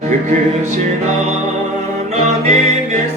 그 크신 하나님의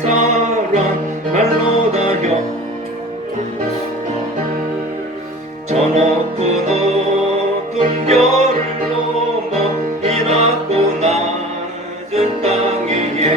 사랑 말로 다여 저 높은 어둠 별을 넘어 이 낮고 낮은 땅 위에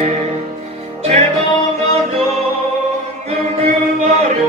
죄방한 영을 구하려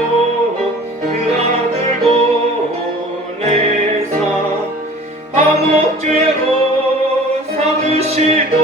그 아들 보내사 화목죄로 삼으시고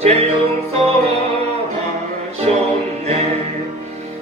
죄 용서하셨네.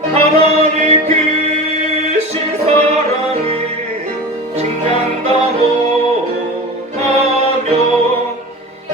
하나님 크신 사랑은 증량다 못하며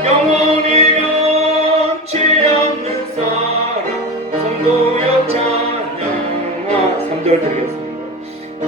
영원히 변치 않는 사랑 성도여 찬양하. 3절 드리겠습니다.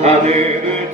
하늘을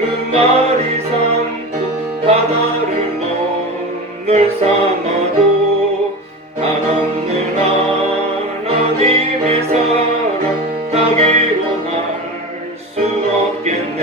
두루마리 삼고 바다를 멈을 삼아도 한없는 하나님의 사랑 따기로 할 수 없겠네.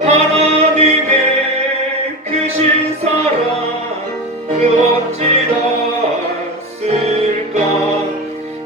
하나님의 크신 사랑 그 어찌 닿았을까.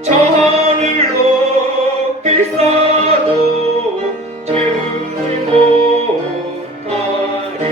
저 하늘 높이 쌓아도 채우지 못하리.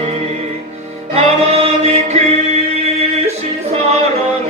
하나님 크신 사랑은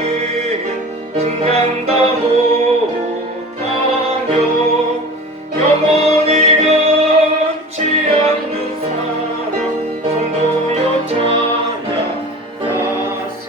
증량다 못하며 영원히 변치 않는 사랑 성도여 찬양하세.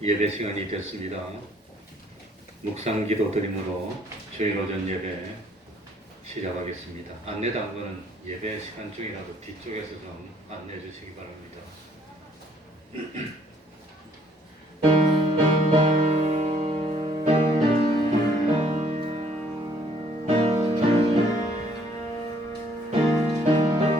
예배 시간이 됐습니다. 묵상 기도 드림으로 주일 오전 예배 시작하겠습니다. 안내 당부는 예배 시간 중이라도 뒤쪽에서 좀 안내해 주시기 바랍니다.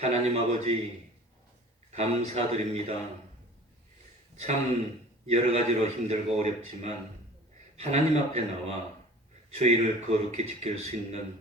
하나님 아버지 감사드립니다. 참 여러 가지로 힘들고 어렵지만 하나님 앞에 나와 주의를 거룩히 지킬 수 있는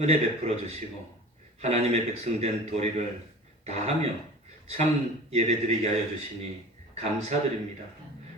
은혜 베풀어 주시고 하나님의 백성된 도리를 다하며 참 예배드리게 하여 주시니 감사드립니다.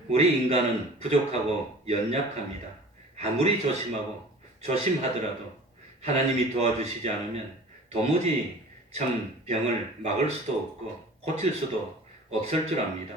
우리 인간은 부족하고 연약합니다. 아무리 조심하고 조심하더라도 하나님이 도와주시지 않으면 도무지 참 병을 막을 수도 없고 고칠 수도 없을 줄 압니다.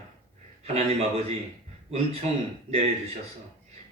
하나님 아버지 은총 내려주셔서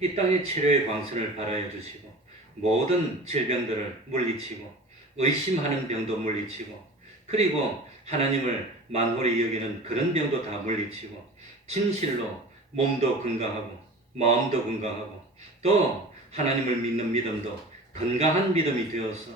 이 땅의 치료의 광선을 발하여 주시고 모든 질병들을 물리치고 의심하는 병도 물리치고 그리고 하나님을 만홀히 여기는 그런 병도 다 물리치고 진실로 몸도 건강하고 마음도 건강하고 또 하나님을 믿는 믿음도 건강한 믿음이 되어서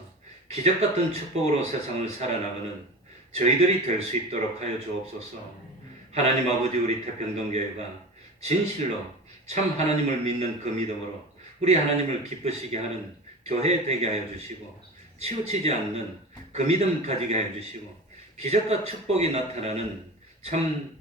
기적 같은 축복으로 세상을 살아나가는 저희들이 될 수 있도록 하여 주옵소서. 하나님 아버지 우리 태평동교회가 진실로 참 하나님을 믿는 그 믿음으로 우리 하나님을 기쁘시게 하는 교회 되게 하여 주시고 치우치지 않는 그 믿음 가지게 하여 주시고 기적과 축복이 나타나는 참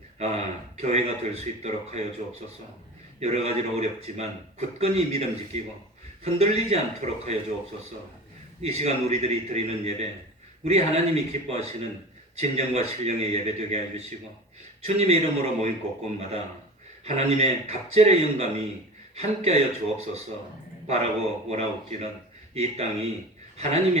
교회가 될 수 있도록 하여 주옵소서. 여러 가지로 어렵지만 굳건히 믿음 지키고 흔들리지 않도록 하여 주옵소서. 이 시간 우리들이 드리는 예배 우리 하나님이 기뻐하시는 진정과 신령의 예배 되게 해주시고 주님의 이름으로 모인 곳곳마다 하나님의 갑절의 영감이 함께하여 주옵소서. 바라고 원하옵기는 이 땅이 하나님이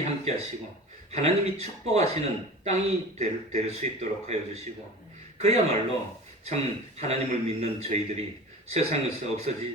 함께하시고 하나님이 축복하시는 땅이 될 수 있도록 하여 주시고 그야말로 참 하나님을 믿는 저희들이 세상에서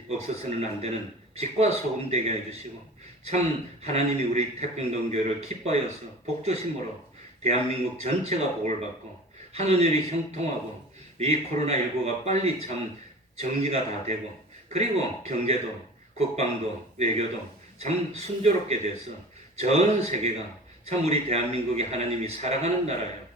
없어서는 안 되는 빛과 소금 되게 해주시고 참 하나님이 우리 태평동교회를 기뻐하여서 복조심으로 대한민국 전체가 복을 받고 하늘이 형통하고 이 코로나19가 빨리 참 정리가 다 되고 그리고 경제도 국방도 외교도 참 순조롭게 돼서 전 세계가 참 우리 대한민국이 하나님이 사랑하는 나라예요.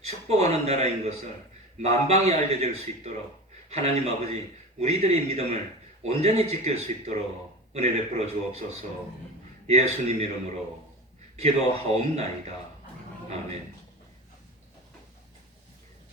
축복하는 나라인 것을 만방에 알려질 수 있도록 하나님 아버지 우리들의 믿음을 온전히 지킬 수 있도록 은혜 베풀어 주옵소서. 예수님 이름으로 기도하옵나이다. 아멘.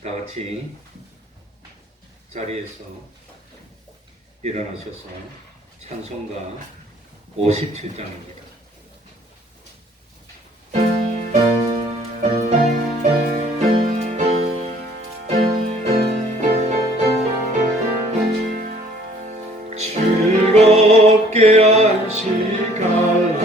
다 같이 자리에서 일어나셔서 찬송가 57장입니다. 즐겁게 안식할라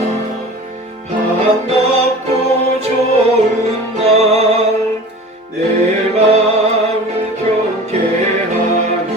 반갑고 좋은 날 내 마음을 경쾌하니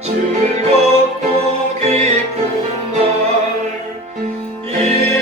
즐겁고 기쁜 날 이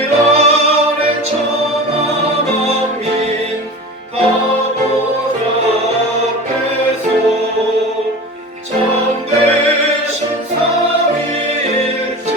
날에 천한 만민 다 보답해서 참되신 삼위일체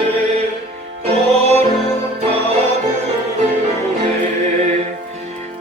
거룩하구네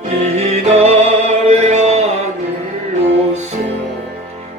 이날의 하늘로서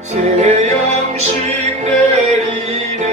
새 양식 내리네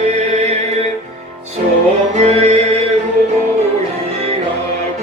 성회로 모이라고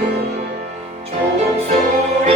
종소리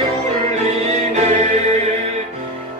울리네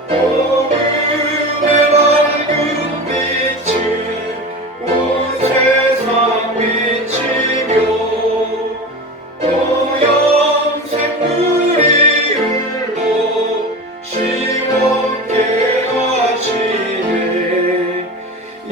복음의 밝은 빛은 온 세상 비치며 또 영생물이 흘러 시원케 하시네 이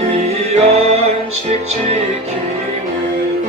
안식 지킴으로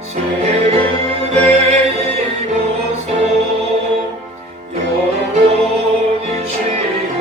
새 은혜 입어서 영원히 쉬는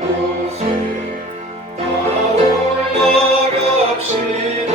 곳에 다 올라갑시다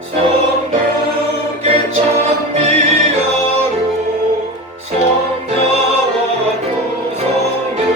성령께 찬미하고 성자와 또 성령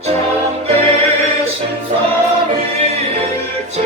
참되신 삼위일체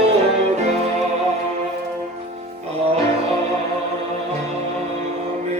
찬송할지어다 아멘.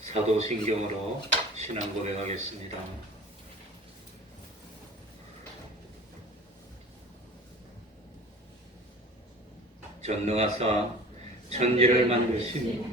사도신경으로 신앙 고백하겠습니다. 전능하사 천지를 만드신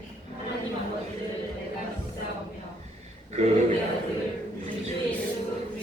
그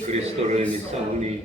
그리스도를 믿사오니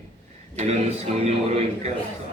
이는 성령으로 잉태하사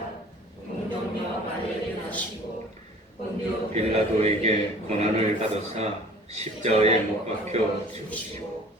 빌라도에게 고난을 받으사 십자가에 못 박혀 죽으시고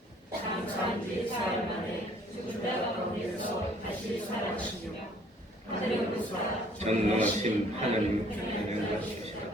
전능하신 하느님 영광하시리라.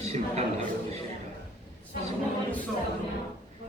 심판하러 오시리라.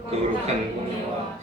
거룩한 공의와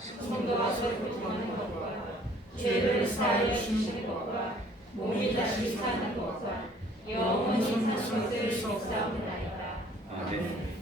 죄를 사하여 주시는 것과 몸이 다시 사는 것과 영원히 사는 것을 믿사옵나이다. 아멘.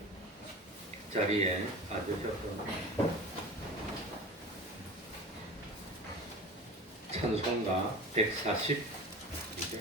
자리에 앉으셔서 찬송가 140 이제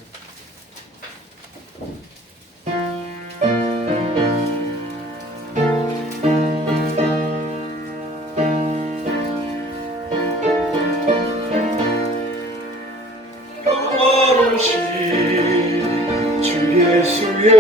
평화로우신 주 예수의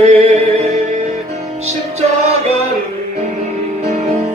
십자가를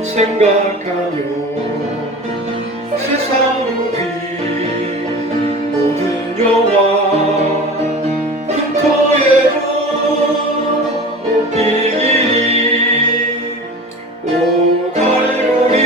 생각하며 세상 누비 모든 영화 흉터에도 높이리 오 갈고리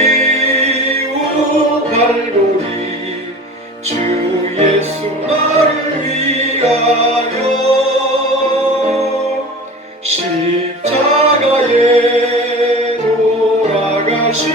오 갈고리 주 예수 나를 위하여 십자가에 돌아가신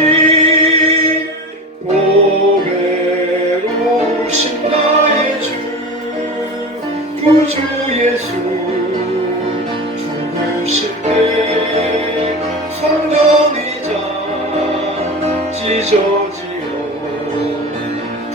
비춰지어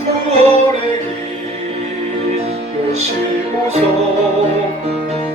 구원의 길 여시고서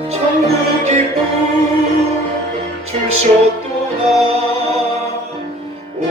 천국 기쁨 주셨도다. 오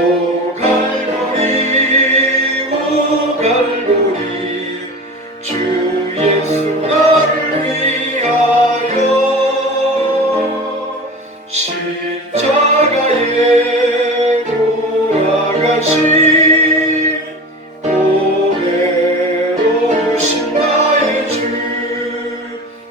갈보리 오 갈보리 주 예수 나를 위하여 십자가에 돌아가신 오매로우신 나의 주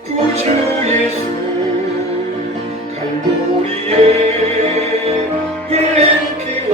구주 예수 갈보리에 흘린 피와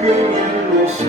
그 물로서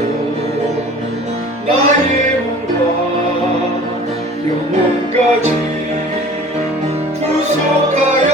나의 몸과 영혼까지 구속하여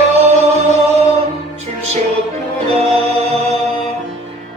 주셨도다.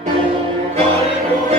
오 갈보리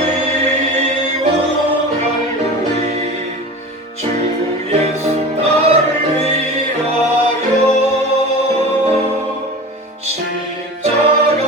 오 갈보리 주 예수 나를 위하여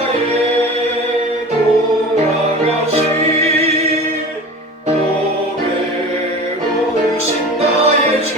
십자가에 돌아가신 오매로우신 나의 주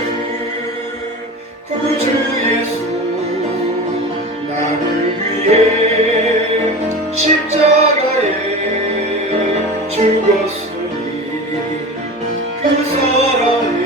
구주 예수 나를 위해 십자가에 죽었으니 그 사랑에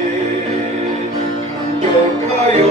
감격하여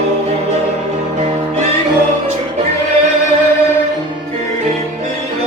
이 몸 주께 드립니다.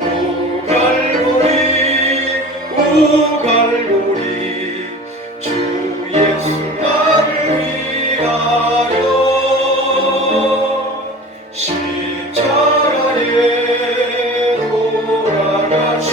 오 갈보리 오 갈보리 주 예수 나를 위하여 십자가에 돌아가신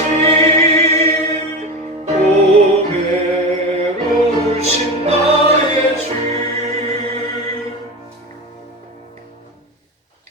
오매로우신 나의 주.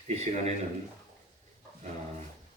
이 시간에는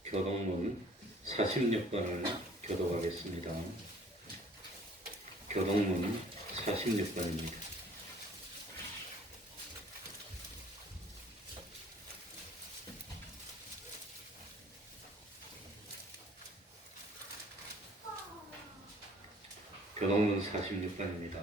교동문 46번을 교독하겠습니다. 교동문 46번입니다. 교동문 46번입니다.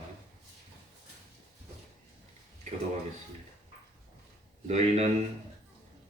교독하겠습니다. 너희는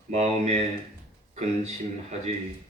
마음에 근심하지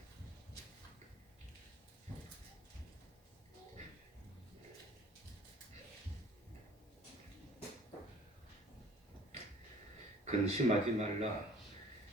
근심하지 말라.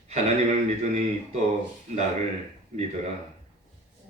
하나님을 믿으니 또 나를 믿어라.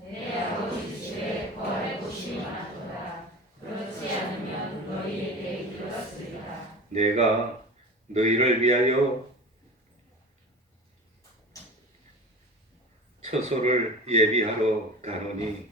내 아버지 집에 거할 곳이 많도다. 그렇지 않으면 너희에게 이르렀으리라. 내가 너희를 위하여 처소를 예비하러 가노니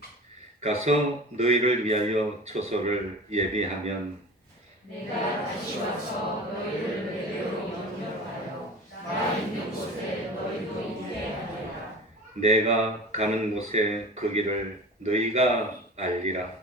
가서 너희를 위하여 처소를 예비하면 내가 다시 와서 너희를 내게로 영접하여 나 있는 곳에 너희도 있게 하리라. 내가 가는 곳에 그 길을 너희가 알리라.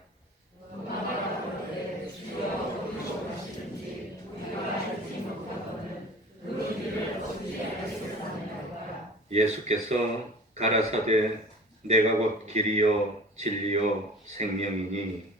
누가 그때 주여 어디로 가시는지 우리가 알지 못하거든 그 길을 어찌 알 수 있느냐가. 예수께서 가라사대 내가 곧 길이요 진리요 생명이니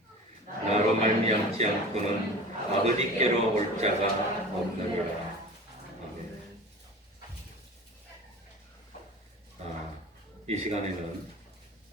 나로 말미암지 않고는 아버지께로 올 자가 없느니라. 아멘. 이 시간에는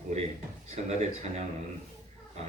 우리 성가대 찬양은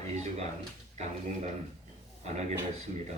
2주간 당분간 안 하기로 했습니다.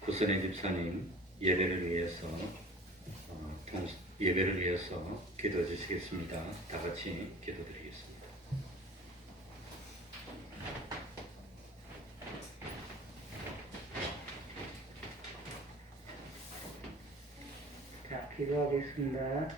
구선의 집사님 예배를 위해서 기도해 주시겠습니다. 다 같이 기도드리겠습니다. 자, 기도하겠습니다.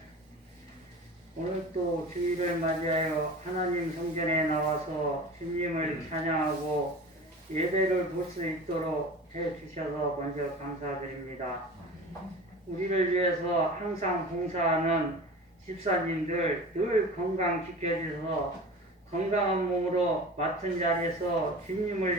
오늘 또 주일을 맞이하여 하나님 성전에 나와서 주님을 찬양하고 예배를 볼 수 있도록 해주셔서 먼저 감사드립니다. 우리를 위해서 항상 봉사하는 집사님들 늘 건강 지켜주셔서 건강한 몸으로 맡은 자리에서 주님을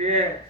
위해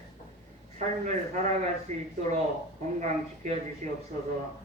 삶을 살아갈 수 있도록 건강 지켜주시옵소서.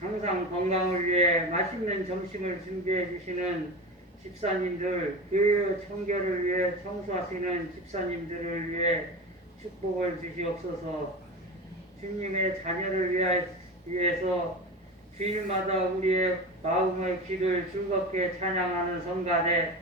항상 건강을 위해 맛있는 점심을 준비해 주시는 집사님들, 교회 청결을 위해 청소하시는 집사님들을 위해 축복을 주시옵소서. 주님의 자녀를 위해서 주일마다 우리의 마음의 귀를 즐겁게 찬양하는 성가대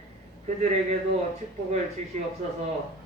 그들에게도 축복을 주시옵소서.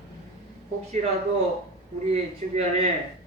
혹시라도 우리 주변에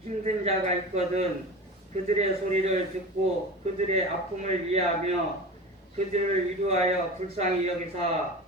힘든 자가 있거든 그들의 소리를 듣고 그들의 아픔을 이해하며 그들을 위로하여 불쌍히 여기사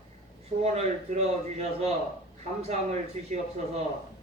소원을 들어주셔서 감사함을 주시옵소서.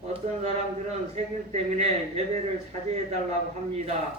어떤 사람들은 세균 때문에 예배를 자제해달라고 합니다.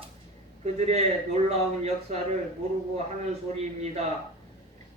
그들의 놀라운 역사를 모르고 하는 소리입니다.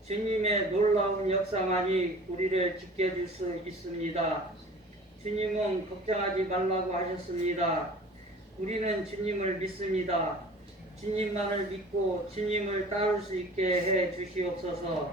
주님의 놀라운 역사만이 우리를 지켜줄 수 있습니다. 주님은 걱정하지 말라고 하셨습니다. 우리는 주님을 믿습니다. 주님만을 믿고 주님을 따를 수 있게 해 주시옵소서.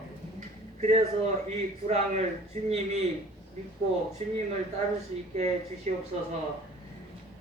그래서 이 불황을 주님이 믿고 주님을 따를 수 있게 해 주시옵소서.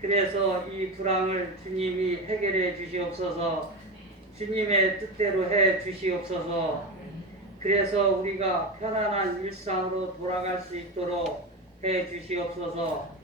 그래서 이 불황을 주님이 해결해 주시옵소서. 주님의 뜻대로 해 주시옵소서. 그래서 우리가 편안한 일상으로 돌아갈 수 있도록 해 주시옵소서.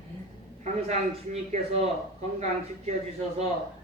항상 주님께서 건강 지켜주셔서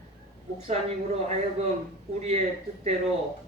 목사님으로 하여금 우리의 뜻대로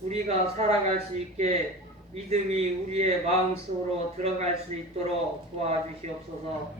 우리가 살아갈 수 있게 믿음이 우리의 마음속으로 들어갈 수 있도록 도와주시옵소서.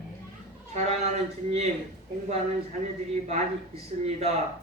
사랑하는 주님, 공부하는 자녀들이 많이 있습니다.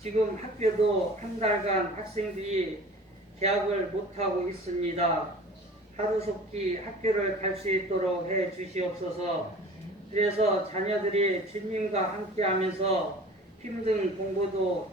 지금 학교도 한 달간 학생들이 개학을 못하고 있습니다. 하루속히 학교를 갈 수 있도록 해 주시옵소서. 그래서 자녀들이 주님과 함께하면서 힘든 공부도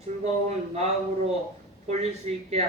즐거운 마음으로 돌릴 수 있게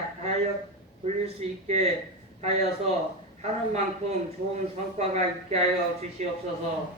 하여서 하는 만큼 좋은 성과가 있게 하여 주시옵소서.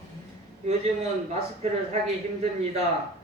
요즘은 마스크를 사기 힘듭니다.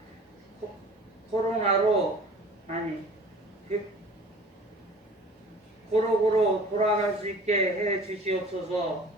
고루고루 돌아갈 수 있게 해 주시옵소서.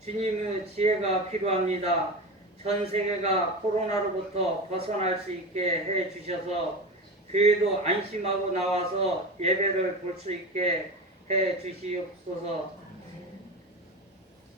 주님의 지혜가 필요합니다. 전 세계가 코로나로부터 벗어날 수 있게 해 주셔서 교회도 안심하고 나와서 예배를 볼 수 있게 해 주시옵소서.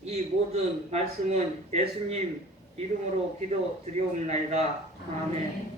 이 모든 말씀은 예수님 이름으로 기도드리옵나이다. 아멘.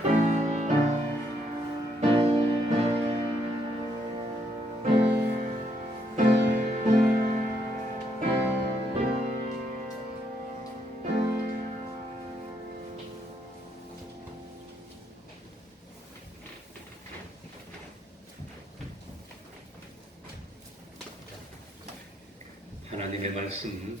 하나님의 말씀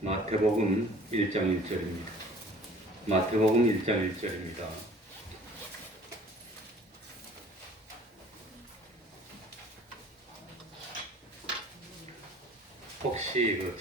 마태복음 1장 1절입니다. 마태복음 1장 1절입니다. 혹시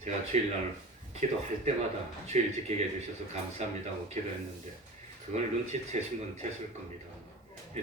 제가 주일날 기도할 때마다 주일 지키게 해주셔서 감사합니다 하고 기도했는데 그걸 눈치채신 분은 채실 겁니다.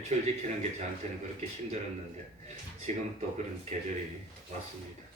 주일 지키는 게 저한테는 그렇게 힘들었는데 지금 또 그런 계절이 왔습니다.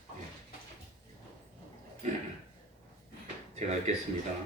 제가 읽겠습니다.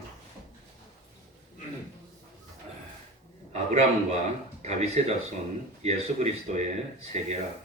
아브라함과 다윗의 자손 예수 그리스도의 세계라.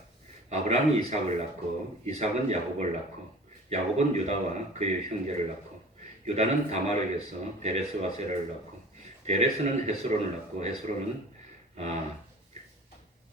아브라함이 이삭을 낳고 이삭은 야곱을 낳고 야곱은 유다와 그의 형제를 낳고 유다는 다말에게서 베레스와 세라를 낳고 베레스는 헤스론을 낳고 헤스론은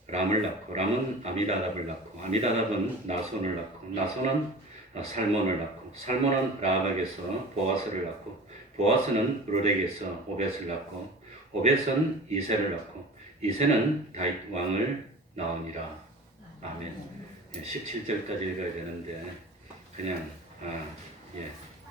람을 낳고 람은 아미다답을 낳고 아미다답은 나손을 낳고 나손은 살몬을 낳고 살몬은 라합에게서 보아스를 낳고 보아스는 룻에게서 오벳을 낳고 오벳은 이새를 낳고 이새는 다윗 왕을 낳으니라. 아멘. 17절까지 읽어야 되는데 그냥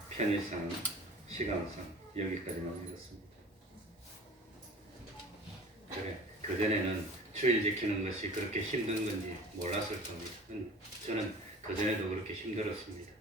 편의상 시간상 여기까지만 읽었습니다. 그래, 그전에는 주일 지키는 것이 그렇게 힘든 건지 몰랐을 겁니다. 저는 그전에도 그렇게 힘들었습니다.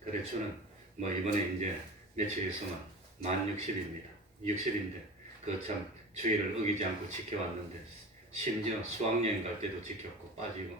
그래, 저는 이번에 이제 며칠 있으면 만 60입니다. 60인데 그 참 주의를 어기지 않고 지켜왔는데 심지어 수학여행 갈 때도 지켰고 빠지고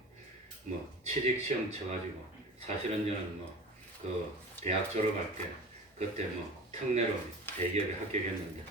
뭐 취직 시험 쳐가지고 사실은 저는 뭐 그 대학 졸업할 때 그때 뭐 특례로 대기업에 합격했는데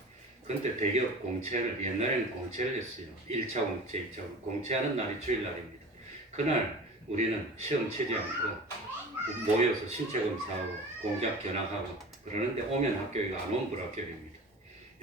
그때 대기업 공채를 옛날에는 공채를 했어요. 1차 공채, 2차 공채하는 날이 주일날입니다. 그날 우리는 시험 치지 않고 모여서 신체 검사하고 공작 견학하고 그러는데 오면 합격이고 안 오면 불합격입니다.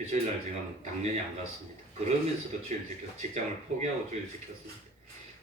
주일날 제가 당연히 안 갔습니다. 그러면서도 주일 지켰 직장을 포기하고 주일 지켰습니다.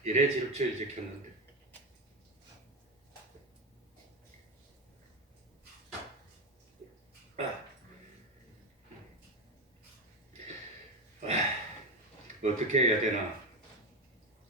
이래 주일 지켰는데 어떻게 해야 되나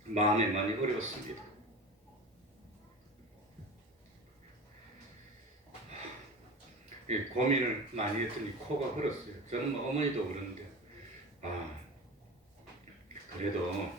마음이 많이 어려웠습니다. 고민을 많이 했더니 코가 흘었어요. 저는 뭐 어머니도 그러는데 그래도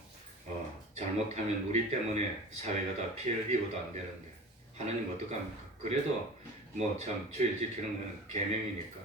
잘못하면 우리 때문에 사회가 다 피해를 입어도 안 되는데 하나님 어떡합니까? 그래도 뭐 참 주일 지키는 건 계명이니까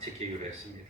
지키기로 했습니다.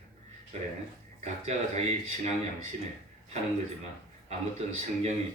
그래 각자가 자기 신앙 양심에 하는 거지만 아무튼 성경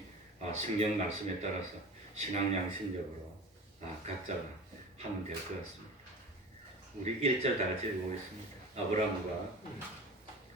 말씀에 따라서 신앙 양심적으로 각자가 하면 될 것 같습니다. 우리 1절 다 같이 읽어보겠습니다. 아브라함과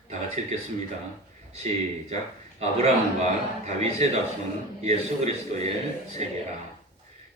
다 같이 읽겠습니다. 시작. 아브라함과 다윗의 자손 예수 그리스도의 세계라.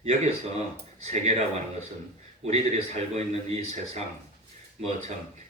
여기서 세계라고 하는 것은 우리들이 살고 있는 이 세상,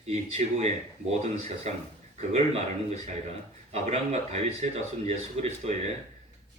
이 지구의 모든 세상 그걸 말하는 것이 아니라 아브라함과 다윗의 자손 예수 그리스도의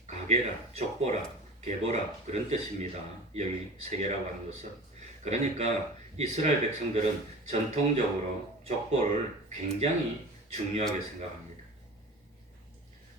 가계라, 족보라, 계보라 그런 뜻입니다. 여기 세계라고 하는 것은. 그러니까 이스라엘 백성들은 전통적으로 족보를 굉장히 중요하게 생각합니다.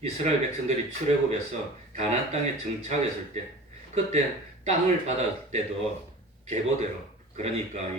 이스라엘 백성들이 출애굽해서 가나안 땅에 정착했을 때 그때 땅을 받을 때도 계보대로 그러니까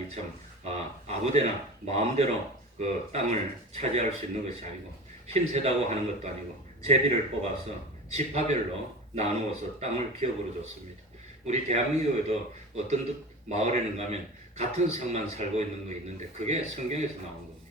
아무데나 마음대로 그 땅을 차지할 수 있는 것이 아니고 힘세다고 하는 것도 아니고 제비를 뽑아서 지파별로 나누어서 땅을 기업으로 줬습니다. 우리 대한민국에도 어떤 마을에는 가면 같은 성만 살고 있는 거 있는데 그게 성경에서 나온 겁니다.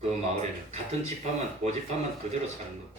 그 마을에는 같은 지파만 고지파만 그대로 사는 거.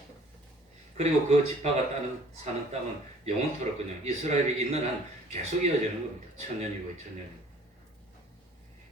그리고 그 지파가 사는 땅은 영원토록 그냥 이스라엘이 있는 한 계속 이어지는 겁니다. 1000년이고 2000년이고.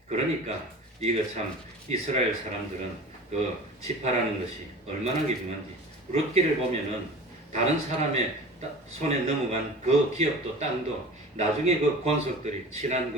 그러니까 이거 참 이스라엘 사람들은 그 지파라는 것이 얼마나 귀중한지 룻기를 보면은 다른 사람의 손에 넘어간 그 기업도 땅도 나중에 그 권속들이 친한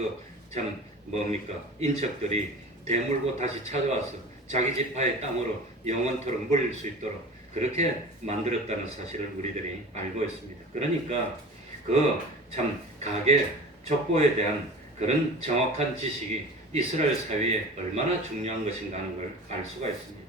인척들이 되물고 다시 찾아와서 자기 지파의 땅으로 영원토록 물릴 수 있도록 그렇게 만들었다는 사실을 우리들이 알고 있습니다. 그러니까 그 참 가계 족보에 대한 그런 정확한 지식이 이스라엘 사회에 얼마나 중요한 것인가 하는 걸 알 수가 있습니다.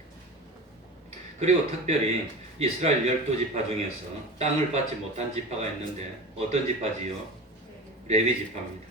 그리고 특별히 이스라엘 12지파 중에서 땅을 받지 못한 지파가 있는데 어떤 지파지요? 레위 지파입니다.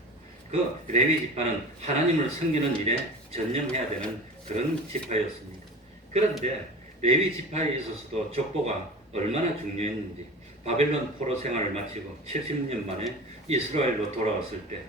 그 레위 지파는 하나님을 섬기는 일에 전념해야 되는 그런 지파였습니다. 그런데 레위 지파에 있어서도 족보가 얼마나 중요했는지 바벨론 포로 생활을 마치고 70년 만에 이스라엘로 돌아왔을 때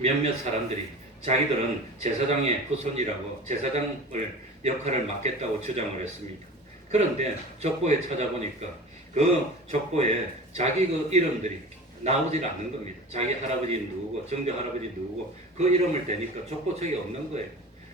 몇몇 사람들이 자기들은 제사장의 후손이라고 제사장을 역할을 맡겠다고 주장을 했습니다. 그런데 족보에 찾아보니까 그 족보에 자기 그 이름들이 나오질 않는 겁니다. 자기 할아버지 누구고 정조 할아버지 누구고 그 이름을 대니까 족보책이 없는 거예요.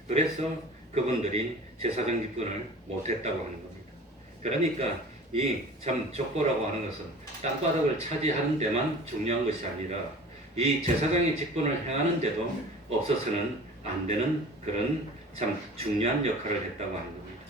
그래서 그분들이 제사장 직분을 못했다고 하는 겁니다. 그러니까 이 참 족보라고 하는 것은 땅바닥을 차지하는 데만 중요한 것이 아니라 이 제사장의 직분을 행하는 데도 없어서는 안 되는 그런 참 중요한 역할을 했다고 하는 겁니다.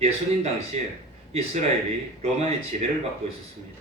예수님 당시에 이스라엘이 로마의 지배를 받고 있었습니다.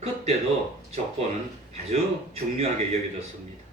그때도 족보는 아주 중요하게 여겨졌습니다.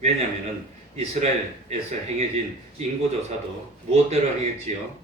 왜냐하면 이스라엘에서 행해진 인구조사도 무엇대로 행했지요?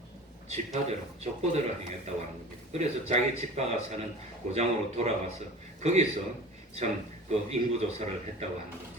지파대로, 족보대로 행했다고 하는 겁니다. 그래서 자기 지파가 사는 고장으로 돌아가서 거기서 참 그 인구조사를 했다고 하는 겁니다.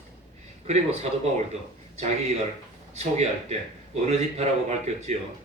그리고 사도 바울도 자기가 소개할 때 어느 지파라고 밝혔지요?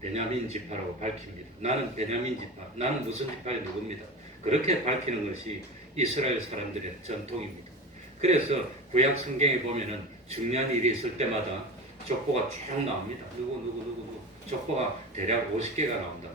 베냐민 지파라고 밝힙니다. 나는 베냐민 지파, 나는 무슨 지파의 누구입니다. 그렇게 밝히는 것이 이스라엘 사람들의 전통입니다. 그래서 구약 성경에 보면은 중요한 일이 있을 때마다 족보가 쭉 나옵니다. 누구 족보가 대략 50개가 나온답니다.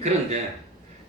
그런데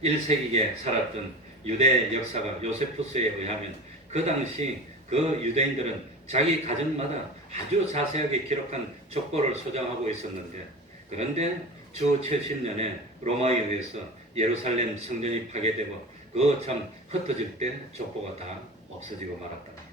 1세기에 살았던 유대 역사가 요세푸스에 의하면 그 당시 그 유대인들은 자기 가정마다 아주 자세하게 기록한 족보를 소장하고 있었는데, 그런데 주 70년에 로마에 의해서 예루살렘 성전이 파괴되고 그 참 흩어질 때 족보가 다 없어지고 말았답니다.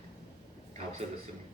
다 없어졌습니다.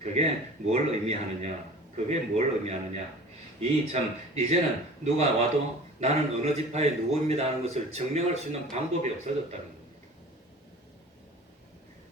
그게 뭘 의미하느냐? 그게 뭘 의미하느냐? 이 참 이제는 누가 와도 나는 어느 지파의 누구입니다 하는 것을 증명할 수 있는 방법이 없어졌다는 겁니다.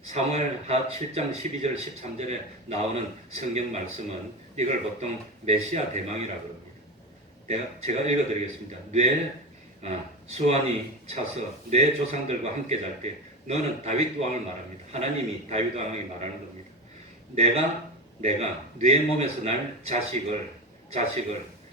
사무엘하 7장 12절 13절에 나오는 성경 말씀은 이걸 보통 메시아 대망이라고 합니다. 제가 읽어드리겠습니다. 수완이 차서 내 조상들과 함께 잘 때 너는 다윗 왕을 말합니다. 하나님이 다윗 왕에게 말하는 겁니다. 내가 네 몸에서 날 자식을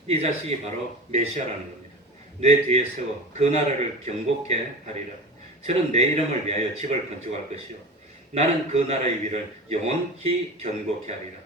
이 자식이 바로 메시아라는 겁니다. 내 뒤에 세워 그 나라를 경고케 하리라. 저는 내 이름을 위하여 집을 건축할 것이요 나는 그 나라의 위를 영원히 견고케 하리라.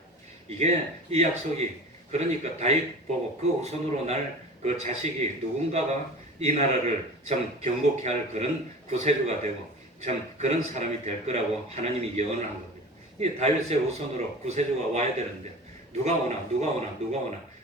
이게 이 약속이, 그러니까 다윗 보고 그 후손으로 날 그 자식이 누군가가 이 나라를 참 견고케 할 그런 구세주가 되고 참 그런 사람이 될 거라고 하나님이 예언을 한 겁니다. 이 다윗의 후손으로 구세주가 와야 되는데 누가 오나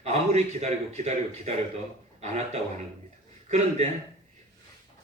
아무리 기다려도 안 왔다고 하는 겁니다. 그런데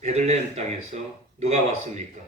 베들레헴 땅에서 누가 왔습니까?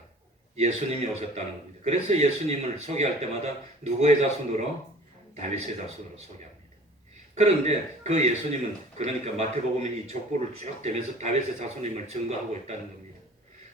예수님이 오셨다는 겁니다. 그래서 예수님을 소개할 때마다 누구의 자손으로? 다윗의 자손으로 소개합니다. 그런데 그 예수님은, 그러니까 마태복음은 이 족보를 쭉 대면서 다윗의 자손임을 증거하고 있다는 겁니다.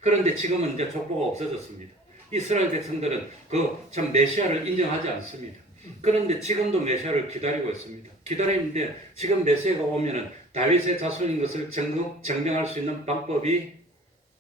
그런데 지금은 이제 족보가 없어졌습니다. 이스라엘 백성들은 그 참 메시아를 인정하지 않습니다. 그런데 지금도 메시아를 기다리고 있습니다. 기다리는데 지금 메시아가 오면은 다윗의 자손인 것을 증명할 수 있는 방법이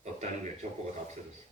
없다는 거예요. 족보가 다 없어졌어요.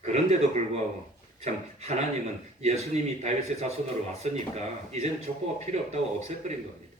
그런데도 불구하고 참 하나님은 예수님이 다윗의 자손으로 왔으니까 이제는 족보가 필요 없다고 없애버린 겁니다.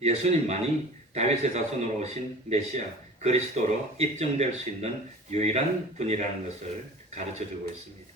예수님만이 다윗의 자손으로 오신 메시아 그리스도로 입증될 수 있는 유일한 분이라는 것을 가르쳐주고 있습니다.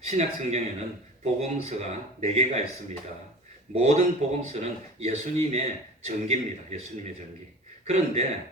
신약 성경에는 복음서가 4개가 있습니다. 모든 복음서는 예수님의 전기입니다. 예수님의 전기. 그런데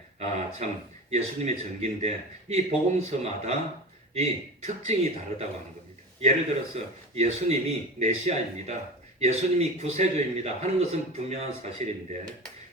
참 예수님의 전기인데 이 복음서마다 이 특징이 다르다고 하는 겁니다. 예를 들어서 예수님이 메시아입니다. 예수님이 구세주입니다 하는 것은 분명한 사실인데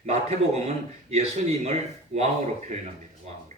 마태복음은 예수님을 왕으로 표현합니다. 왕으로.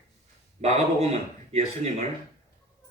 마가복음은 예수님을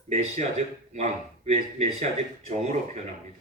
메시아적 왕, 메시아적 종으로 표현합니다.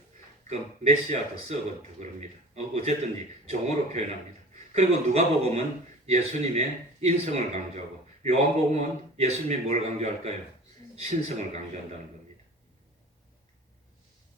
그 메시아 더 서번트 그럽니다. 어쨌든지 종으로 표현합니다. 그리고 누가복음은 예수님의 인성을 강조하고 요한복음은 예수님이 뭘 강조할까요? 신성을 강조한다는 겁니다.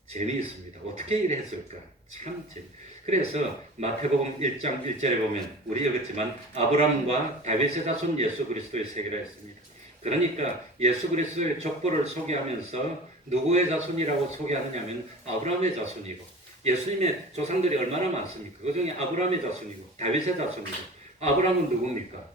재미있습니다. 어떻게 이래 했을까? 참 재미. 그래서 마태복음 1장 1절에 보면 우리 읽었지만 아브라함과 다윗의 자손 예수 그리스도의 세계라 했습니다. 그러니까 예수 그리스도의 족보를 소개하면서 누구의 자손이라고 소개하느냐면 아브라함의 자손이고 예수님의 조상들이 얼마나 많습니까? 그 중에 아브라함의 자손이고 다윗의 자손이고 아브라함은 누굽니까?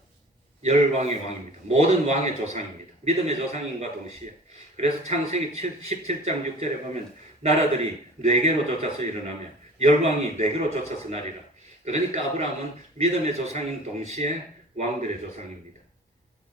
열왕의 왕입니다. 모든 왕의 조상입니다. 믿음의 조상인과 동시에. 그래서 창세기 17장 6절에 보면 나라들이 4개로 쫓아서 일어나며 열왕이 4개로 쫓아서 나리라. 그러니까 아브라함은 믿음의 조상인 동시에 왕들의 조상입니다.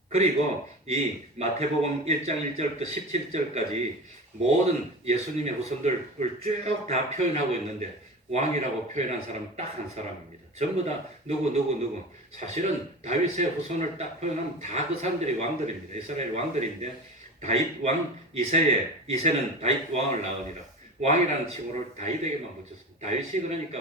그리고 이 마태복음 1장 1절부터 17절까지 모든 예수님의 후손들을 쭉 다 표현하고 있는데 왕이라고 표현한 사람은 딱 한 사람입니다. 전부 다 누구. 사실은 다윗의 후손을 딱 표현하면 다 그 사람들이 왕들입니다. 이스라엘 왕들인데 다윗 왕 이새는 다윗 왕을 낳으리라. 왕이라는 칭호를 다윗에게만 붙였습니다. 다윗이 그러니까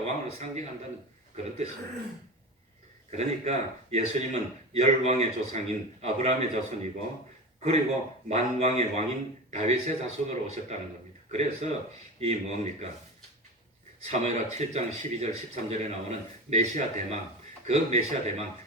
왕을 상징한다는 그런 뜻입니다. 그러니까 예수님은 열왕의 조상인 아브라함의 자손이고 그리고 만왕의 왕인 다윗의 자손으로 오셨다는 겁니다. 그래서 이 뭡니까? 사무엘하 7장 12절 13절에 나오는 메시아 대망,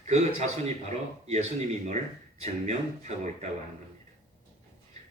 그 자손이 바로 예수님임을 증명하고 있다고 하는 겁니다.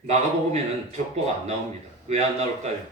마가복음에는 족보가 안 나옵니다. 왜 안 나올까요?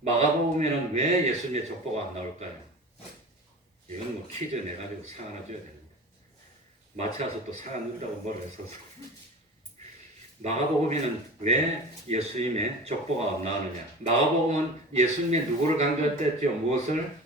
마가복음에는 왜 예수님의 족보가 안 나올까요? 이건 뭐 퀴즈 내가지고 상 하나 줘야 됩니다. 마치 와서 또 상 안 준다고 뭐라 했어서. 마가복음에는 왜 예수님의 족보가 안 나오느냐? 마가복음은 예수님의 누구를 강조했댔죠? 무엇을?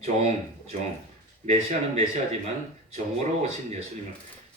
종. 메시아는 메시아지만 종으로 오신 예수님을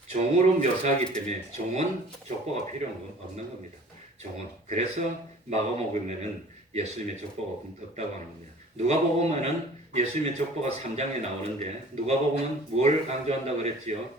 종으로 묘사하기 때문에 종은 족보가 필요 없는 겁니다. 종은. 그래서 마가복음에는 예수님의 족보가 없다고 하는 겁니다. 누가복음에는 예수님의 족보가 3장에 나오는데 누가복음은 뭘 강조한다고 그랬지요?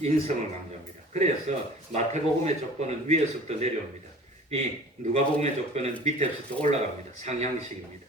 인성을 강조합니다. 그래서 마태복음의 족보는 위에서부터 내려옵니다. 이 누가복음의 족보는 밑에서부터 올라갑니다. 상향식입니다.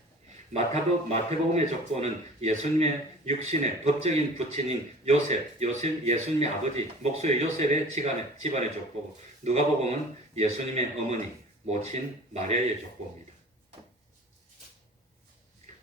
마태복음의 족보는 예수님의 육신의 법적인 부친인 요셉, 예수님의 아버지, 목소의 요셉의 집안의 족보고, 누가복음은 예수님의 어머니, 모친 마리아의 족보입니다.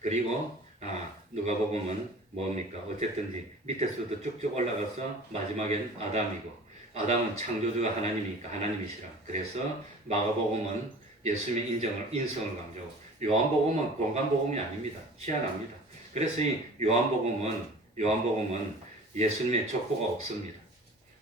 그리고 누가복음은 뭡니까? 어쨌든지 밑에서도 쭉쭉 올라가서 마지막엔 아담이고, 아담은 창조주가 하나님이니까 하나님이시라. 그래서 마가복음은 예수님의 인성을 강조하고, 요한복음은 공간복음이 아닙니다. 희한합니다. 그래서 이 요한복음은 예수님의 족보가 없습니다.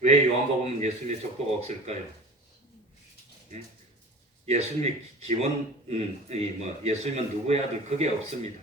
왜 요한복음은 예수님의 족보가 없을까요? 예수님의 예수님은 누구의 아들 그게 없습니다.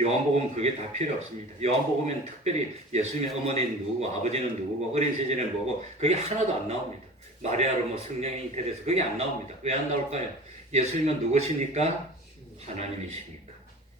요한복음은 그게 다 필요 없습니다. 요한복음에는 특별히 예수님의 어머니는 누구고 아버지는 누구고 어린 시절에는 뭐고 그게 하나도 안 나옵니다. 마리아로 성령이 잉태돼서 그게 안 나옵니다. 왜 안 나올까요? 예수님은 누구시니까? 하나님이시니까.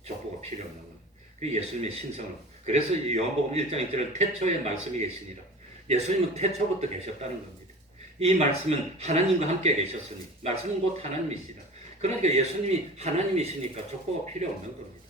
족보가 필요 없는 거예요. 그 예수님의 신성을. 그래서 이 요한복음 1장 1절은 태초에 말씀이 계시니라. 예수님은 태초부터 계셨다는 겁니다. 이 말씀은 하나님과 함께 계셨으니 말씀은 곧 하나님이시라. 그러니까 예수님이 하나님이시니까 족보가 필요 없는 겁니다.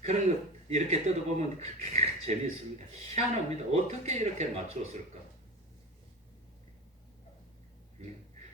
그런 것 이렇게 뜯어보면 그렇게 재미있습니다. 희한합니다. 어떻게 이렇게 맞추었을까?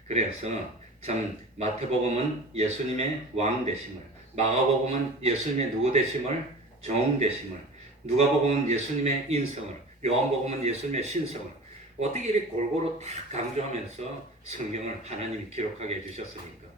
그래서 참 마태복음은 예수님의 왕 되심을, 마가복음은 예수님의 누구 되심을, 종 되심을, 누가복음은 예수님의 인성을, 요한복음은 예수님의 신성을 어떻게 이렇게 골고루 다 강조하면서 성경을 하나님이 기록하게 해주셨으니까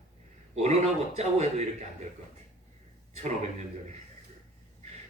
언론하고 짜고 해도 이렇게 안 될 것 같아요. 1500년 전에.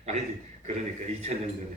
아니지. 그러니까 2000년 전에.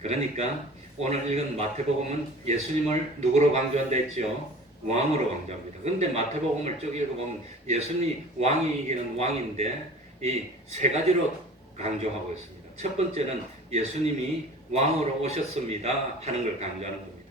그러니까 오늘 읽은 마태복음은 예수님을 누구로 강조한다 했죠? 왕으로 강조합니다. 그런데 마태복음을 쭉 읽어보면 예수님이 왕이기는 왕인데 이 세 가지로 강조하고 있습니다. 첫 번째는 예수님이 왕으로 오셨습니다 하는 걸 강조하는 겁니다.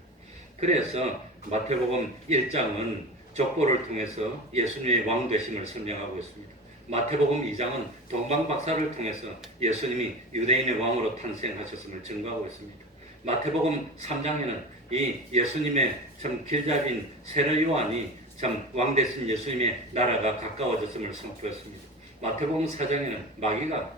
그래서 마태복음 1장은 족보를 통해서 예수님의 왕 되심을 설명하고 있습니다. 마태복음 2장은 동방박사를 통해서 예수님이 유대인의 왕으로 탄생하셨음을 증거하고 있습니다. 마태복음 3장에는 이 예수님의 참 길잡이인 세례 요한이 참 왕 되신 예수님의 나라가 가까워졌음을 선포했습니다. 마태복음 4장에는 마귀가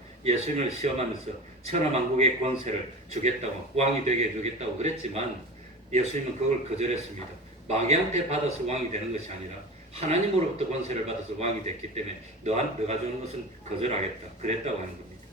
예수님을 시험하면서 천하만국의 권세를 주겠다고, 왕이 되게 해주겠다고 그랬지만 예수님은 그걸 거절했습니다. 마귀한테 받아서 왕이 되는 것이 아니라 하나님으로부터 권세를 받아서 왕이 됐기 때문에 너가 주는 것은 거절하겠다 그랬다고 하는 겁니다.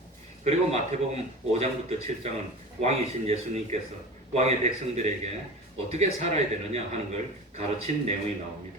그리고 마태복음 5장부터 7장은 왕이신 예수님께서 왕의 백성들에게 어떻게 살아야 되느냐 하는 걸 가르친 내용이 나옵니다.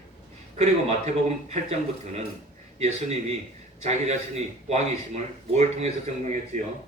그리고 마태복음 8장부터는 예수님이 자기 자신이 왕이심을 뭘 통해서 증명했지요?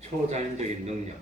초자연적인 능력.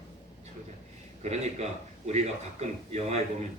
그러니까 우리가 가끔 영화에 보면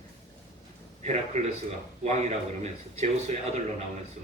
헤라클레스가 왕이라 그러면서 제우스의 아들로 나오면서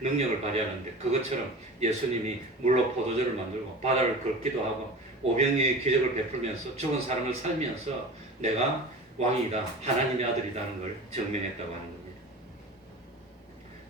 능력을 발휘하는데 그것처럼 예수님이 물로 포도주를 만들고 바다를 걷기도 하고 오병이의 기적을 베풀면서 죽은 사람을 살면서 내가 왕이다, 하나님의 아들이라는 걸 증명했다고 하는 겁니다.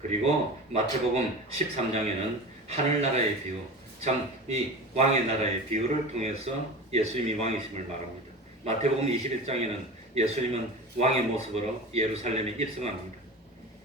그리고 마태복음 13장에는 하늘나라의 비유, 참 이 왕의 나라의 비유를 통해서 예수님이 왕이심을 말합니다. 마태복음 21장에는 예수님은 왕의 모습으로 예루살렘에 입성합니다.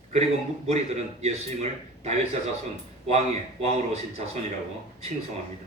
그리고 무리들은 예수님을 다윗의 자손, 왕으로 오신 자손이라고 칭송합니다.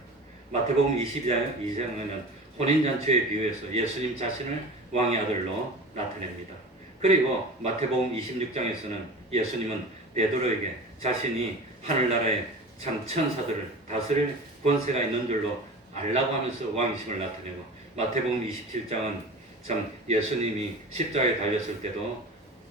마태복음 22장에는 혼인잔치에 비유해서 예수님 자신을 왕의 아들로 나타냅니다. 그리고 마태복음 26장에서는 예수님은 베드로에게 자신이 하늘나라의 참 천사들을 다스릴 권세가 있는 줄로 알라고 하면서 왕이심을 나타내고, 마태복음 27장은 참 예수님이 십자가에 달렸을 때도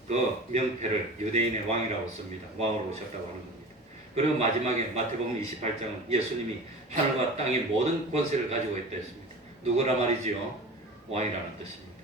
그 명패를 유대인의 왕이라고 씁니다. 왕으로 오셨다고 하는 겁니다. 그리고 마지막에 마태복음 28장은 예수님이 하늘과 땅의 모든 권세를 가지고 있다 했습니다. 누구라 말이지요? 왕이라는 뜻입니다.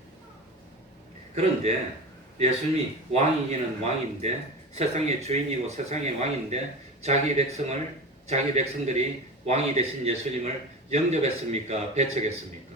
그런데 예수님이 왕이기는 왕인데, 세상의 주인이고 세상의 왕인데 자기 백성들이 왕이 되신 예수님을 영접했습니까? 배척했습니까?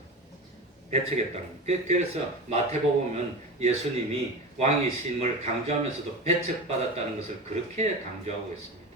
배척했다는 거예요. 그래서 마태복음은 예수님이 왕이심을 강조하면서도 배척받았다는 것을 그렇게 강조하고 있습니다.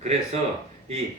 그래서 이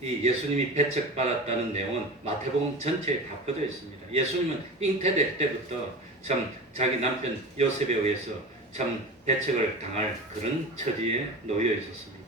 예수님이 배척받았다는 내용은 마태복음 전체에 다 퍼져 있습니다. 예수님은 잉태될 때부터 참 자기 남편 요셉에 의해서 참 배척을 당할 그런 처지에 놓여 있었습니다.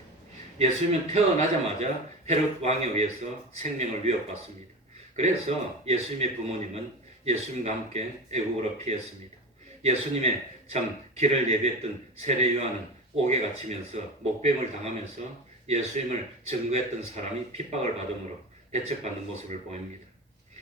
예수님은 태어나자마자 헤롯 왕에 의해서 생명을 위협받습니다. 그래서 예수님의 부모님은 예수님과 함께 애국으로 피했습니다. 예수님의 참 길을 예비했던 세례 요한은 옥에 갇히면서 목뱀을 당하면서 예수님을 증거했던 사람이 핍박을 받음으로 배척받는 모습을 보입니다.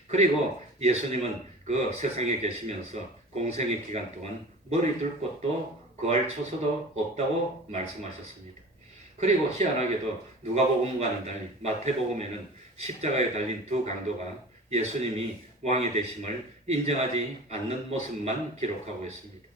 그리고 예수님은 그 세상에 계시면서 공생의 기간 동안 머리 둘 곳도 거할 처소도 없다고 말씀하셨습니다. 그리고 희한하게도 누가복음과는 달리 마태복음에는 십자가에 달린 두 강도가 예수님이 왕이 되심을 인정하지 않는 모습만 기록하고 있습니다.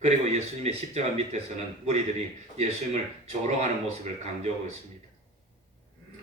그리고 예수님의 십자가 밑에서는 무리들이 예수님을 조롱하는 모습을 강조하고 있습니다.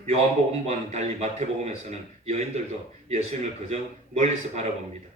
요한복음과는 달리 마태복음에서는 여인들도 예수님을 그저 멀리서 바라봅니다.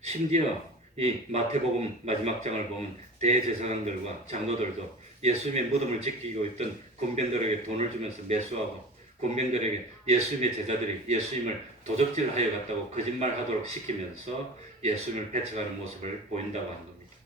심지어 이 마태복음 마지막 장을 보면 대제사장들과 장로들도 예수님의 무덤을 지키고 있던 군병들에게 돈을 주면서 매수하고 군병들에게 예수님의 제자들이 예수님을 도적질하여 갔다고 거짓말하도록 시키면서 예수님을 배척하는 모습을 보인다고 하는 겁니다.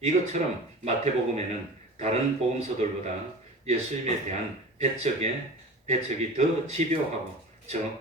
이것처럼 마태복음에는 다른 복음서들보다 예수님에 대한 배척이 더 집요하고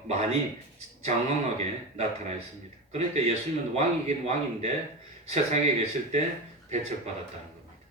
많이 장황하게 나타나 있습니다. 그러니까 예수님은 왕이긴 왕인데 세상에 계실 때 배척받았다는 겁니다.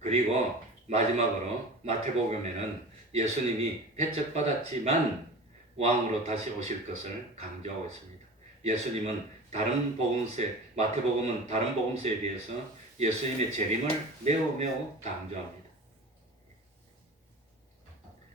그리고 마지막으로 마태복음에는 예수님이 배척받았지만 왕으로 다시 오실 것을 강조하고 있습니다. 예수님은 다른 복음서에, 마태복음은 다른 복음서에 비해서 예수님의 재림을 매우 강조합니다.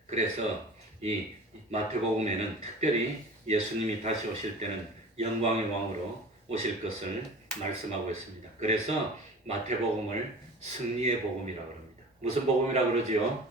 그래서 이 마태복음에는 특별히 예수님이 다시 오실 때는 영광의 왕으로 오실 것을 말씀하고 있습니다. 그래서 마태복음을 승리의 복음이라고 합니다. 무슨 복음이라고 그러지요?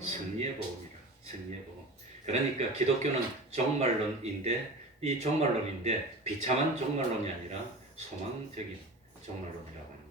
승리의 복음이라. 승리의 복음. 그러니까 기독교는 종말론인데 이 종말론인데 비참한 종말론이 아니라 소망적인 종말론이라고 하는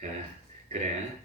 겁니다. 그래.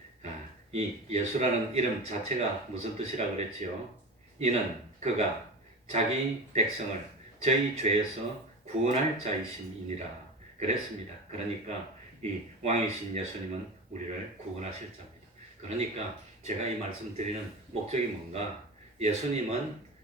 이 예수라는 이름 자체가 무슨 뜻이라고 그랬지요? 이는 그가 자기 백성을 저희 죄에서 구원할 자이심이니라 그랬습니다. 그러니까 이 왕이신 예수님은 우리를 구원하실 자입니다. 그러니까 제가 이 말씀 드리는 목적이 뭔가?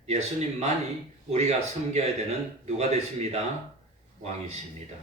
예수님만이 우리가 섬겨야 되는 누가 되십니다? 왕이십니다.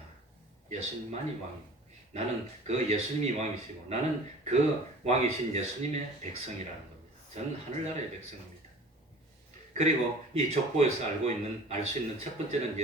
예수님만이 왕입니다. 나는 그 예수님이 왕이시고 나는 그 왕이신 예수님의 백성이라는 겁니다. 저는 하늘나라의 백성입니다. 그리고 이 족보에서 알 수 있는 첫 번째는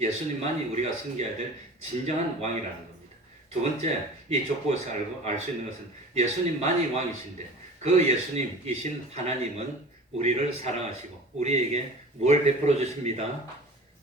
예수님만이 우리가 섬겨야 될 진정한 왕이라는 겁니다. 두 번째, 이 족보에서 알 수 있는 것은 예수님만이 왕이신데 그 예수님이신 하나님은 우리를 사랑하시고 우리에게 뭘 베풀어 주십니다?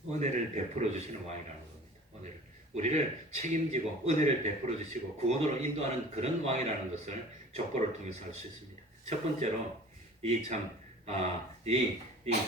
은혜를 베풀어 주시는 왕이라는 겁니다. 은혜를. 우리를 책임지고 은혜를 베풀어 주시고 구원으로 인도하는 그런 왕이라는 것을 족보를 통해서 알 수 있습니다. 첫 번째로 이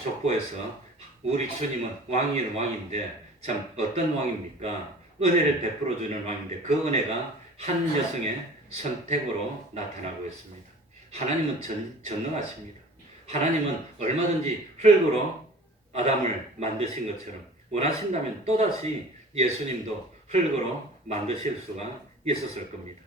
족보에서 우리 주님은 왕인데 참 어떤 왕입니까? 은혜를 베풀어 주는 왕인데 그 은혜가 한 여성의 선택으로 나타나고 있습니다. 하나님은 전능하십니다. 하나님은 얼마든지 흙으로 아담을 만드신 것처럼 원하신다면 또다시 예수님도 흙으로 만드실 수가 있었을 겁니다.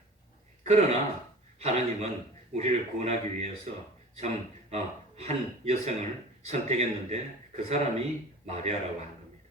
그러나 하나님은 우리를 구원하기 위해서 참 한 여성을 선택했는데 그 사람이 마리아라고 하는 겁니다.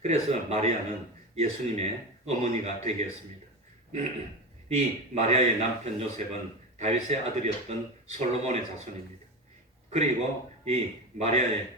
그래서 마리아는 예수님의 어머니가 되게 했습니다. 이 마리아의 남편 요셉은 다윗의 아들이었던 솔로몬의 자손입니다. 그리고 이 마리아의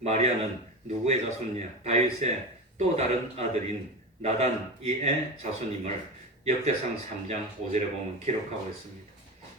마리아는 누구의 자손이냐? 다윗의 또 다른 아들인 나단이의 자손임을 역대상 3장 5절에 보면 기록하고 있습니다.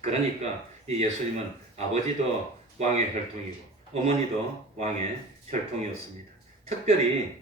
그러니까 이 예수님은 아버지도 왕의 혈통이고 어머니도 왕의 혈통이었습니다. 특별히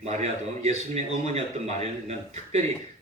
마리아도 예수님의 어머니였던 마리아는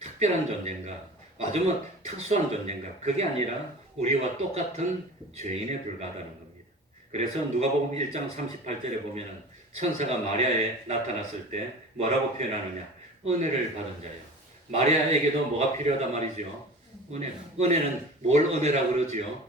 특별한 존재인가? 아주 뭐 특수한 존재인가? 그게 아니라 우리와 똑같은 죄인에 불과하다는 겁니다. 그래서 누가복음 1장 38절에 보면은 천사가 마리아에 나타났을 때 뭐라고 표현하느냐? 은혜를 받은 자예요. 마리아에게도 뭐가 필요하단 말이죠? 은혜는 뭘 은혜라고 그러지요?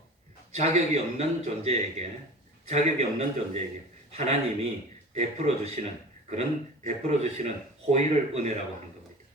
자격이 없는 존재에게 하나님이 베풀어 주시는 호의를 은혜라고 하는 겁니다.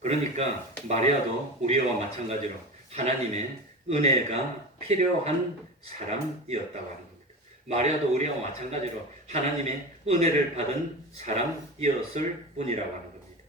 그러니까 마리아도 우리와 마찬가지로 하나님의 은혜가 필요한 사람이었다고 하는 겁니다. 마리아도 우리와 마찬가지로 하나님의 은혜를 받은 사람이었을 뿐이라고 하는 겁니다.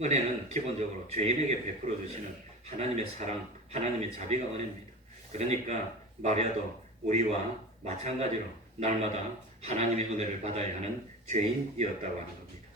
은혜는 기본적으로 죄인에게 베풀어 주시는 하나님의 사랑, 하나님의 자비가 은혜입니다. 그러니까 마리아도 우리와 마찬가지로 날마다 하나님의 은혜를 받아야 하는 죄인이었다고 하는 겁니다.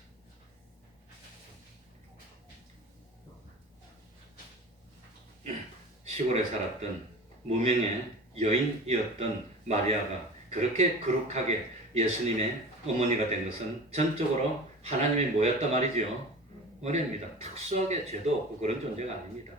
시골에 살았던 무명의 여인이었던 마리아가 그렇게 거룩하게 예수님의 어머니가 된 것은 전적으로 하나님의 뭐였단 말이죠? 은혜입니다. 특수하게 죄도 없고 그런 존재가 아닙니다.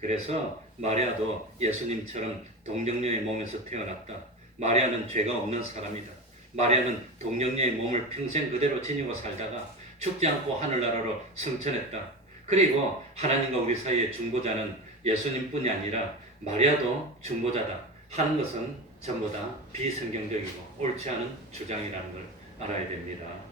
그래서 마리아도 예수님처럼 동정녀의 몸에서 태어났다. 마리아는 죄가 없는 사람이다. 마리아는 동정녀의 몸을 평생 그대로 지니고 살다가 죽지 않고 하늘나라로 승천했다. 그리고 하나님과 우리 사이의 중보자는 예수님뿐이 아니라 마리아도 중보자다 하는 것은 전부 다 비성경적이고 옳지 않은 주장이라는 걸 알아야 됩니다.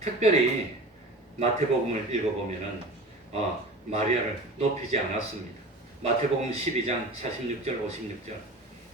특별히 마태복음을 읽어보면은 마리아를 높이지 않았습니다. 마태복음 12장 46절 56절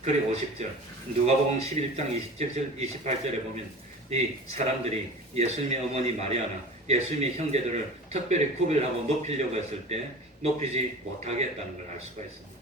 그리고 50절 누가복음 11장 27절 28절에 보면 이 사람들이 예수님의 어머니 마리아나 예수님의 형제들을 특별히 구별하고 높이려고 했을 때 높이지 못하게 했다는 걸 알 수가 있습니다.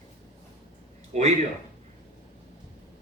오히려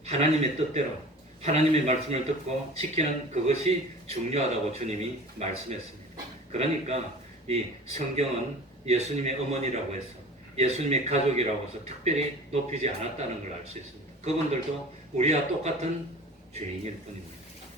하나님의 뜻대로 하나님의 말씀을 듣고 지키는 그것이 중요하다고 주님이 말씀했습니다. 그러니까 이 성경은 예수님의 어머니라고 해서 예수님의 가족이라고 해서 특별히 높이지 않았다는 걸 알 수 있습니다. 그분들도 우리와 똑같은 죄인일 뿐입니다.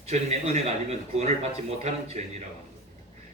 주님의 은혜가 아니면 구원을 받지 못하는 죄인이라고 합니다.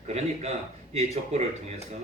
그러니까 이 족보를 통해서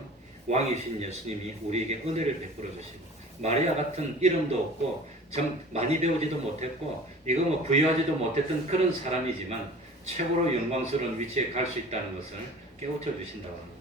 왕이신 예수님이 우리에게 은혜를 베풀어 주시고 마리아 같은 이름도 없고 참 많이 배우지도 못했고 이거 뭐 부유하지도 못했던 그런 사람이지만 최고로 영광스러운 위치에 갈 수 있다는 것을 깨우쳐 주신다고 합니다.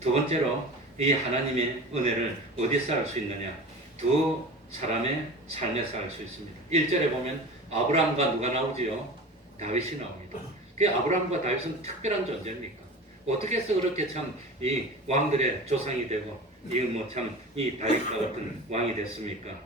두 번째로 이 하나님의 은혜를 어디서 알 수 있느냐? 두 사람의 삶에서 알 수 있습니다. 1절에 보면 아브라함과 누가 나오지요? 다윗이 나옵니다. 그 아브라함과 다윗은 특별한 존재입니까? 어떻게 해서 그렇게 참 이 왕들의 조상이 되고 이 뭐 참 이 다윗과 같은 왕이 됐습니까?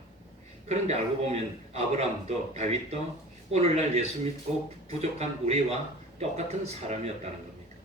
그런데 알고 보면 아브라함도 다윗도 오늘날 예수 믿고 부족한 우리와 똑같은 사람이었다는 겁니다.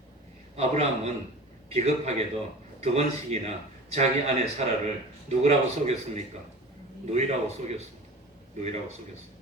아브라함은 비겁하게도 두 번씩이나 자기 아내 사라를 누구라고 속였습니까? 노이라고 속였습니다. 노이라고 속였습니다.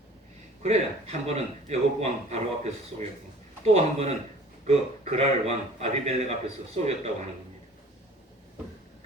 그래 한 번은 애굽 왕 바로 앞에서 속였고 또 한 번은 그 그랄 왕 아비멜렉 앞에서 속였다고 하는 겁니다.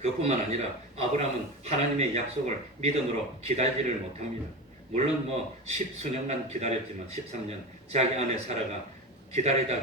그뿐만 아니라 아브라함은 하나님의 약속을 믿음으로 기다리지를 못합니다. 물론 뭐 10수년간 기다렸지만 13년 자기 아내 사라가 기다리다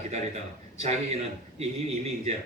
자기는 이미 이제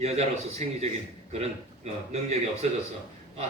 여자로서 생리적인 그런 능력이 없어져서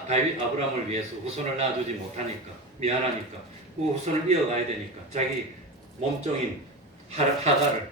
다윗 아브라함을 위해서 후손을 낳아주지 못하니까 미안하니까 그 후손을 이어가야 되니까 자기 몸종인 하가를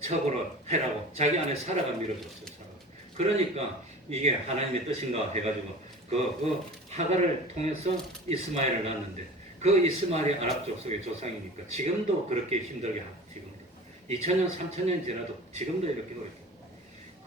첩으로 해라고 자기 아내 사라가 밀어줬어요. 그러니까 이게 하나님의 뜻인가 해가지고 그 하가를 통해서 이스마엘을 낳았는데 그 이스마엘이 아랍 족속의 조상이니까 지금도 그렇게 힘들게 하고 지금도 2000년 3000년 지나도 지금도 이렇게 하고 있고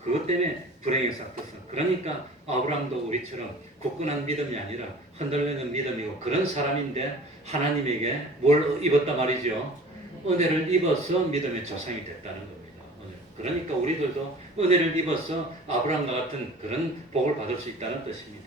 그것 때문에 불행이 싹트서 그러니까 아브라함도 우리처럼 굳건한 믿음이 아니라 흔들리는 믿음이고 그런 사람인데 하나님에게 뭘 입었단 말이죠? 은혜를 입어서 믿음의 조상이 됐다는 겁니다. 그러니까 우리들도 은혜를 입어서 아브라함과 같은 그런 복을 받을 수 있다는 뜻입니다.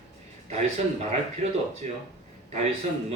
다윗은 말할 필요도 없지요. 다윗은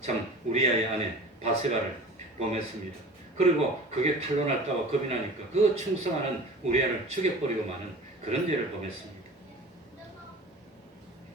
참 우리아의 아내 바세바를 범했습니다. 그리고 그게 탄로날까봐 겁이 나니까 그 충성하는 우리아를 죽여버리고 마는 그런 죄를 범했습니다.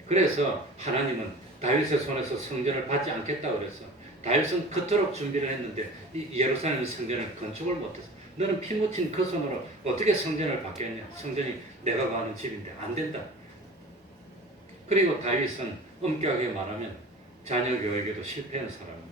그래서 하나님은 다윗의 손에서 성전을 받지 않겠다고 그래서 다윗은 그토록 준비를 했는데 이 예루살렘 성전을 건축을 못해서 너는 피 묻힌 그 손으로 어떻게 성전을 받겠냐? 성전이 내가 가는 집인데 안 된다. 그리고 다윗은 엄격하게 말하면 자녀 교육에도 실패한 사람입니다.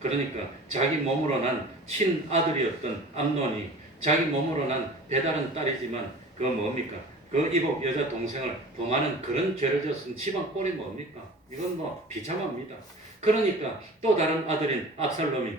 그러니까 자기 몸으로 난 친아들이었던 암논이 자기 몸으로 난 배다른 딸이지만 그거 뭡니까? 그 이복 여자 동생을 범하는 그런 죄를 졌은 집안 꼴이 뭡니까? 이건 뭐 비참합니다. 그러니까 또 다른 아들인 압살롬이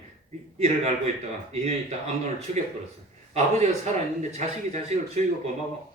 이를 갈고 있다가 2년 있다 암논을 죽여버렸어. 아버지가 살아있는데 자식이 자식을 죽이고 범하고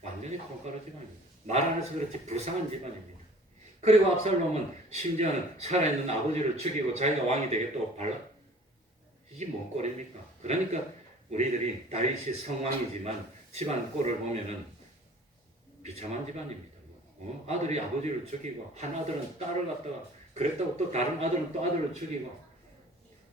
완전히 콩가루 집안입니다. 말 안 해서 그렇지 불쌍한 집안입니다. 그리고 압살롬은 심지어는 살아있는 아버지를 죽이고 자기가 왕이 되겠다고 발라. 이게 뭔 꼴입니까? 그러니까 우리들이 다윗이 성왕이지만 집안 꼴을 보면은 비참한 집안입니다. 아들이 아버지를 죽이고 한 아들은 딸을 갖다가 그랬다고 또 다른 아들은 또 아들을 죽이고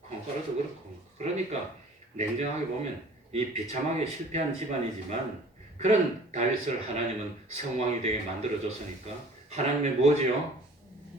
콩가루도 그렇고 그러니까 냉정하게 보면 이 비참하게 실패한 집안이지만 그런 다윗을 하나님은 성왕이 되게 만들어줬으니까 하나님의 뭐지요?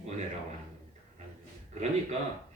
은혜라고 하는 겁니다. 그러니까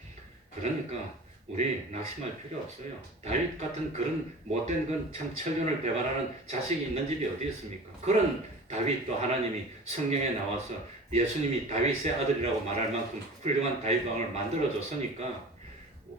우리 낙심할 필요 없어요. 다윗 같은 그런 못된 건 참 천륜을 배반하는 자식이 있는 집이 어디 있습니까? 그런 다윗도 하나님이 성경에 나와서 예수님이 다윗의 아들이라고 말할 만큼 훌륭한 다윗 왕을 만들어줬으니까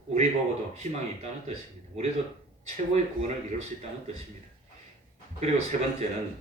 우리 보고도 희망이 있다는 뜻입니다. 우리도 최고의 구원을 이룰 수 있다는 뜻입니다. 그리고 세 번째는